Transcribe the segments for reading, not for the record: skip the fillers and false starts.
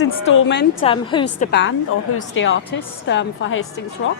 this instalment, who's the band or who's the artist for Hastings Rock?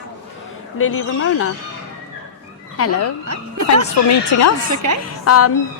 Lilly Ramona. Hello. Thanks for meeting us. It's okay.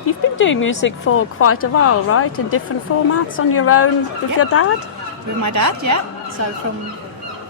You've been doing music for quite a while, right? In different formats on your own with your dad? With my dad, yeah. So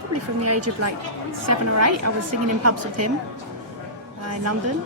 probably from the age of like 7 or 8, I was singing in pubs with him in London.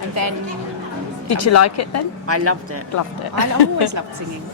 And then... Did you like it then? I loved it. Loved it. I always loved singing.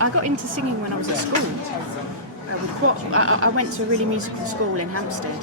I got into singing when I was at school. I went to a really musical school in Hampstead,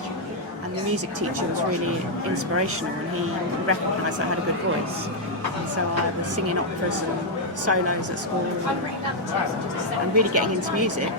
and the music teacher was really inspirational, and he recognised I had a good voice. And so I was singing operas and solos at school and really getting into music.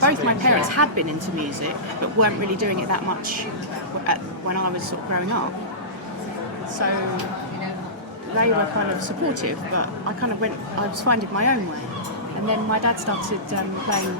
Both my parents had been into music, but weren't really doing it that much when I was sort of growing up. So they were kind of supportive, but I was finding my own way. And then my dad started playing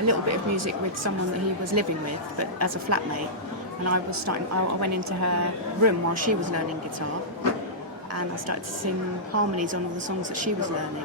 a little bit of music with someone that he was living with, but as a flatmate. And I went into her room while she was learning guitar, and I started to sing harmonies on all the songs that she was learning.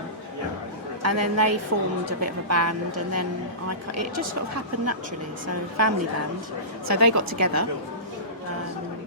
And then they formed a bit of a band, and then it just sort of happened naturally. So family band. So they got together,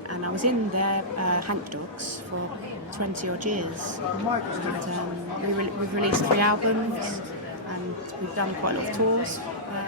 and I was in their Hank Dogs for 20 odd years. And we've released 3 albums, and we've done quite a lot of tours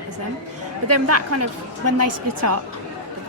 with them. But then that kind of, when they split up,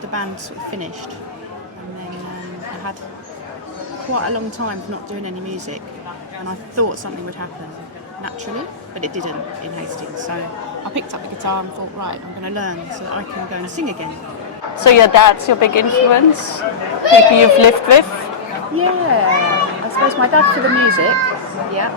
the band sort of finished, and then I had quite a long time for not doing any music, and I thought something would happen naturally, but it didn't in Hastings. So I picked up the guitar and thought, right, I'm going to learn so that I can go and sing again. So your dad's your big influence? People you've lived with? Yeah, I suppose my dad for the music, yeah,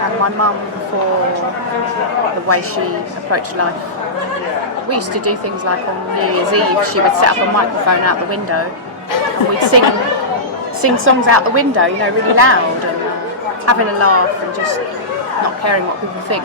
and my mum for the way she approached life. We used to do things like on New Year's Eve, she would set up a microphone out the window, and we'd sing songs out the window, you know, really loud, and having a laugh and just not caring what people think.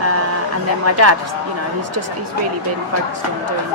And then my dad, you know, he's really been focused on doing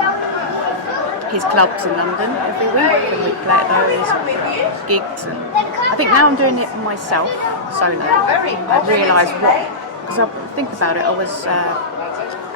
his clubs in London every week, and we play at those gigs. And I think now I'm doing it myself, solo. I realise because I think about it, I was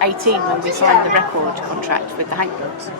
18 when we signed the record contract with the Hank Dogs.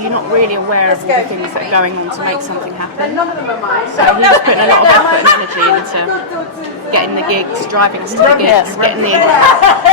You're not really aware of all the things that are going on to make something happen. So he was putting a lot of effort and energy into getting the gigs, driving us to the gigs, getting the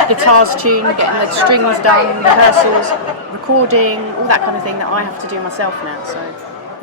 guitars tuned, getting the strings done, rehearsals, recording, all that kind of thing that I have to do myself now. So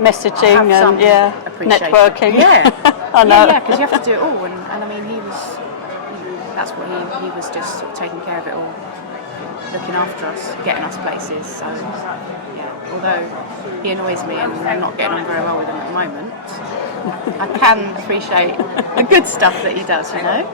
messaging and networking. Yeah, I know. Yeah, because you have to do it all. And I mean, that's what he was just sort of taking care of it all, looking after us, getting us places. So yeah, although he annoys me and I'm not getting on very well with him at the moment, I can appreciate the good stuff that he does, you know,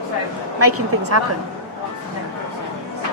making things happen.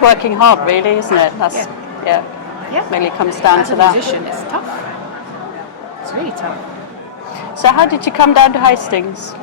Working hard, really, isn't it? That's yeah. Really comes down to that. As a musician, it's tough. It's really tough. So how did you come down to Hastings?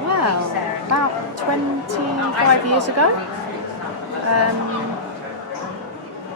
Well, about 25 years ago.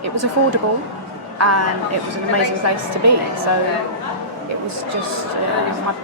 It was affordable, and it was an amazing place to be. So it was just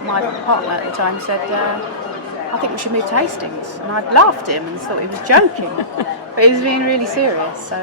my partner at the time said, "I think we should move to Hastings," and I laughed at him and thought he was joking, but he was being really serious. So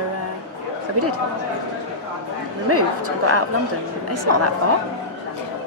we did. We moved and got out of London. It's not that far.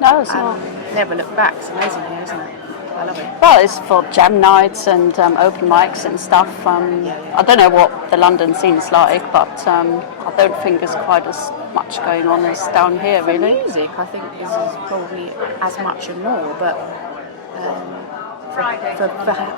No, it's not. Never look back. It's amazing here, isn't it? I love it. Well, it's for jam nights and open mics and stuff. I don't know what the London scene's like, but I don't think there's quite as much going on as down here, really. For music, I think this is probably as much and more, but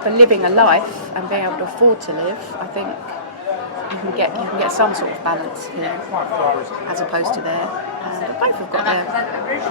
for living a life and being able to afford to live, I think you can get some sort of balance here as opposed to there. But both have got their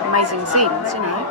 amazing scenes, you know.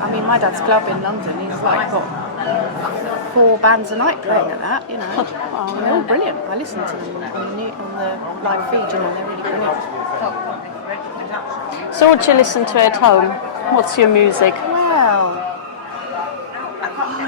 I mean, my dad's club in London, he's like got 4 bands a night playing at that, you know. And they're all brilliant. I listen to them on the live feed, you know, they're really brilliant. So what do you listen to at home? What's your music? Well,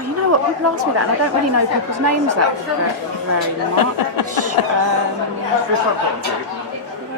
you know what, people ask me that and I don't really know people's names that very much.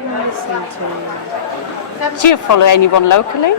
Listening to... Do you follow anyone locally?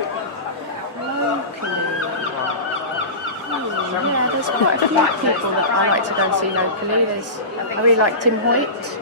Yeah, there's quite a few people that I like to go and see locally. I really like Tim Hoyt.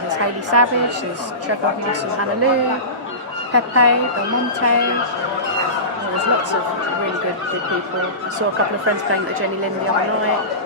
There's Hayley Savage. There's Trevor Moss and Hannah Lou, Pepe, Belmonte. There's lots of really good people. I saw a couple of friends playing at the Jenny Lynn the other night.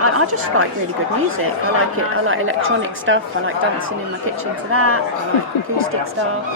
I just like really good music. I like it. I like electronic stuff. I like dancing in my kitchen to that. I like acoustic stuff.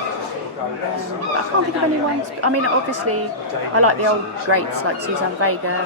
But I can't think of anyone. I mean, obviously, I like the old greats like Suzanne Vega,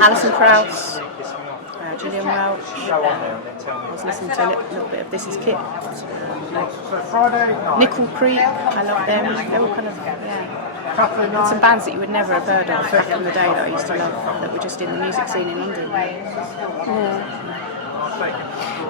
Alison Krauss, Julian Welch. I was listening to a little bit of This Is Kit. Nickel Creek, I love them. They're all kind of, and some bands that you would never have heard of back in the day that I used to love, that were just in the music scene in London.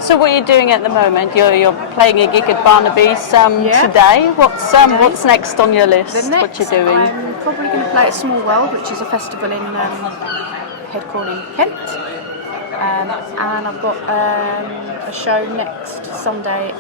So what are you doing at the moment? You're playing a gig at Barnaby's today. What's next on your list? What you're doing? I'm probably going to play at Small World, which is a festival in Headcorn in Kent. And I've got a show next Sunday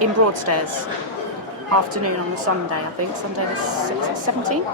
in Broadstairs, afternoon on the Sunday, I think, Sunday the 17th.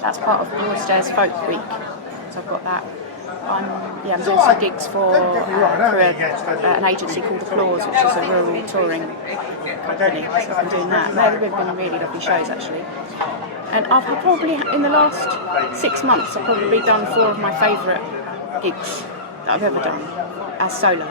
That's part of Broadstairs Folk Week, so I've got that. I'm doing some gigs for an agency called Applause, which is a rural touring company, so I've been doing that. They've been really lovely shows, actually. And I've probably, in the last 6 months, I've probably done 4 of my favourite gigs that I've ever done as solo.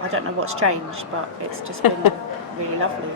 I don't know what's changed, but it's just been really lovely.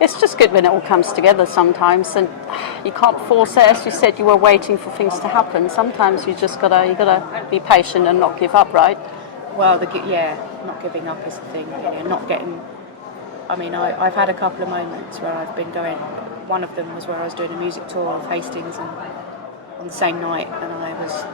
It's just good when it all comes together sometimes, and you can't force it. As you said, you were waiting for things to happen. Sometimes you gotta be patient and not give up, right? Well, not giving up is the thing. Not getting. I mean, I've had a couple of moments where I've been going. One of them was where I was doing a music tour of Hastings, and on the same night, and I was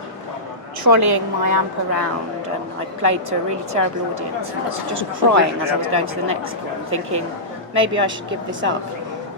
trolleying my amp around, and I played to a really terrible audience, and I was just crying as I was going to the next one, thinking maybe I should give this up.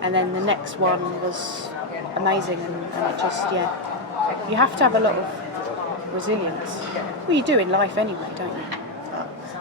And then the next one was amazing, and it just, you have to have a lot of resilience. Well, you do in life anyway, don't you?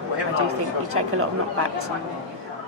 But I do think you take a lot of knockbacks, and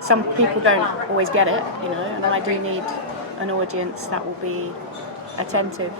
some people don't always get it, and I do need an audience that will be attentive.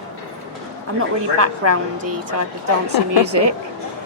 I'm not really backgroundy type of dancey music.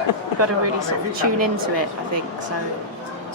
You've got to really sort of tune into it, I think, so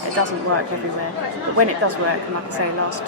it doesn't work everywhere. But when it does work, and like I say, last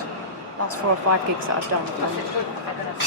4 or 5 gigs that I've done,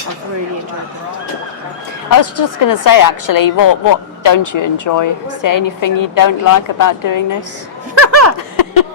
I've really enjoyed them. I was just going to say, actually, what don't you enjoy? Is there anything you don't like about doing this?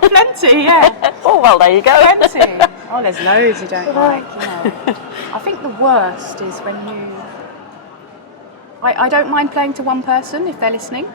Plenty, yeah. Oh, well, there you go. Plenty. Oh, there's loads you don't like, I think the worst is when you... I don't mind playing to one person if they're listening.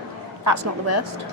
That's not the worst.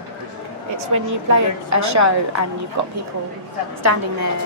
It's when you play a show and you've got people standing there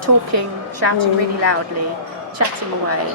talking, shouting really loudly, chatting away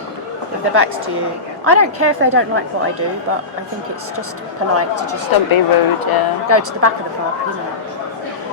with their backs to you. I don't care if they don't like what I do, but I think it's just polite to just... Don't be rude, go to the back of the pub,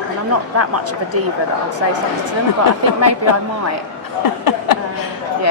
And I'm not that much of a diva that I'll say something to them, but I think maybe I might.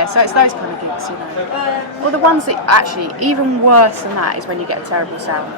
So it's those kind of gigs, Or the ones that actually, even worse than that, is when you get a terrible sound.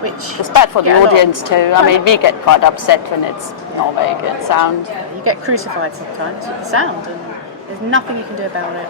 Which it's bad for the audience too. I mean, we get quite upset when it's not very good sound. You get crucified sometimes with the sound, and there's nothing you can do about it.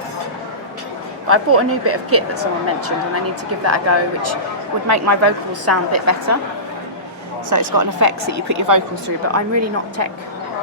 I bought a new bit of kit that someone mentioned, and I need to give that a go, which would make my vocals sound a bit better. So it's got an effects that you put your vocals through, but I'm really not tech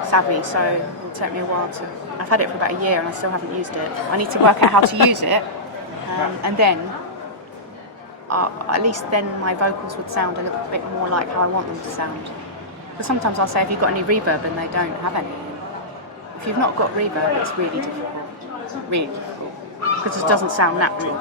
savvy, so it will take me a while to... I've had it for about a year and I still haven't used it. I need to work out how to use it, and then at least then my vocals would sound a little bit more like how I want them to sound. Because sometimes I'll say, have you got any reverb, and they don't have any. If you've not got reverb, it's really difficult. Really difficult. Because it doesn't sound natural.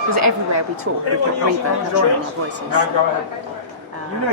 Because everywhere we talk, we've got reverb natural in our voices.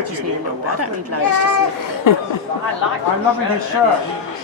Just need a little bit. I don't need loads, just a little bit. I'm loving his shirt.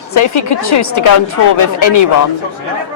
So if you could choose to go on tour with anyone,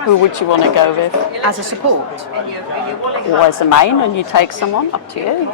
who would you want to go with? As a support? Or as a main, and you take someone? Up to you.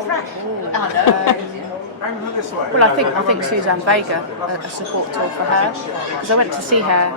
Well, I think Suzanne Vega, a support tour for her. Because I went to see her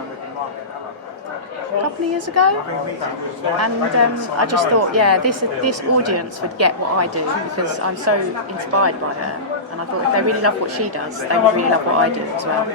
a couple of years ago, and I just thought, yeah, this audience would get what I do because I'm so inspired by her, and I thought if they really love what she does, they would really love what I do as well.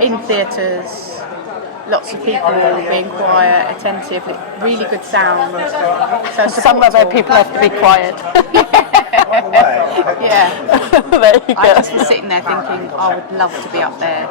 In theatres, lots of people being quiet, attentive, really good sound. So some other people have to be quiet. Yeah. There you go. I just was sitting there thinking, I would love to be up there,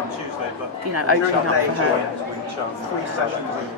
you know, opening up for her.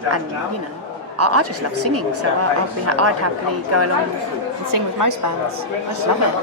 And, you know, I just love singing, so I'd happily go along and sing with most bands. I just love it.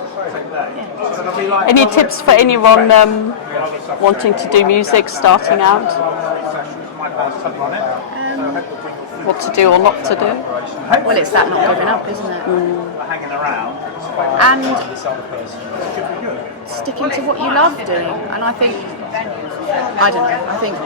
Yeah. Any tips for anyone wanting to do music, starting out? What to do or not to do? Well, it's that not giving up, isn't it? And sticking to what you love doing. And I think, I don't know, I think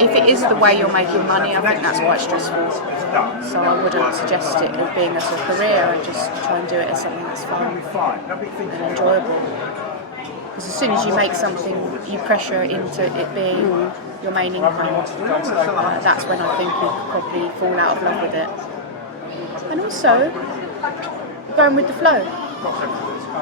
if it is the way you're making money, I think that's quite stressful. So I wouldn't suggest it as being as a career, and just try and do it as something that's fun and enjoyable. Because as soon as you make something, you pressure into it being your main income. That's when I think you could probably fall out of love with it. And also, going with the flow.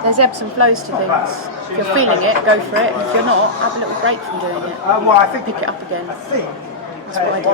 There's ebbs and flows to things. If you're feeling it, go for it. And if you're not, have a little break from doing it. Pick it up again. That's what I do.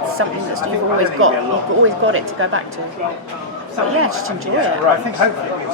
It's something that you've always got. You've always got it to go back to. But yeah, just enjoy it.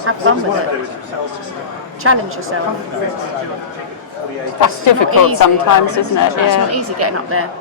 Have fun with it. Challenge yourself. That's difficult sometimes, isn't it? It's not easy getting up there.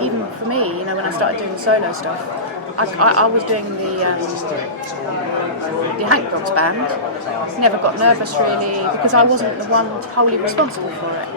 Even for me, you know, when I started doing solo stuff, I was doing the Hank Dogs band. Never got nervous really because I wasn't the one wholly responsible for it.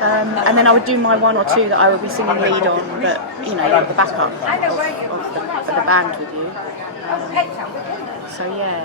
And then I would do my one or two that I would be singing lead on, but you know, the backup of the band with you. So yeah,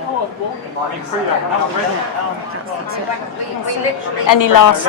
that's it. Any last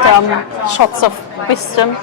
shots of wisdom?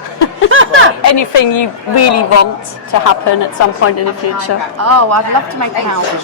Anything you really want to happen at some point in the future? Oh, I'd love to make an album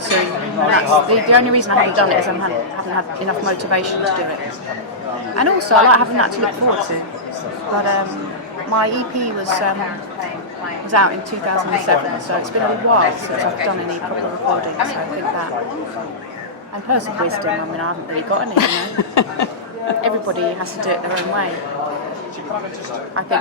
soon. That's the only reason I haven't done it is I haven't had enough motivation to do it. And also, I like having that to look forward to. But my EP was out in 2007, so it's been a while since I've done any proper recordings. So I think that, and personal wisdom, I mean, I haven't really got any, you know. Everybody has to do it their own way. I think.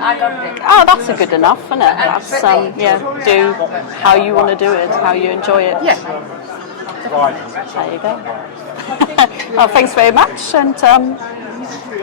Oh, that's a good enough, isn't it? That's do how you want to do it, how you enjoy it. Yeah. There you go. Well, thanks very much, and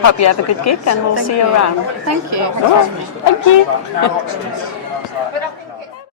hope you have a good gig, and we'll see you around. Thank you. Thank you.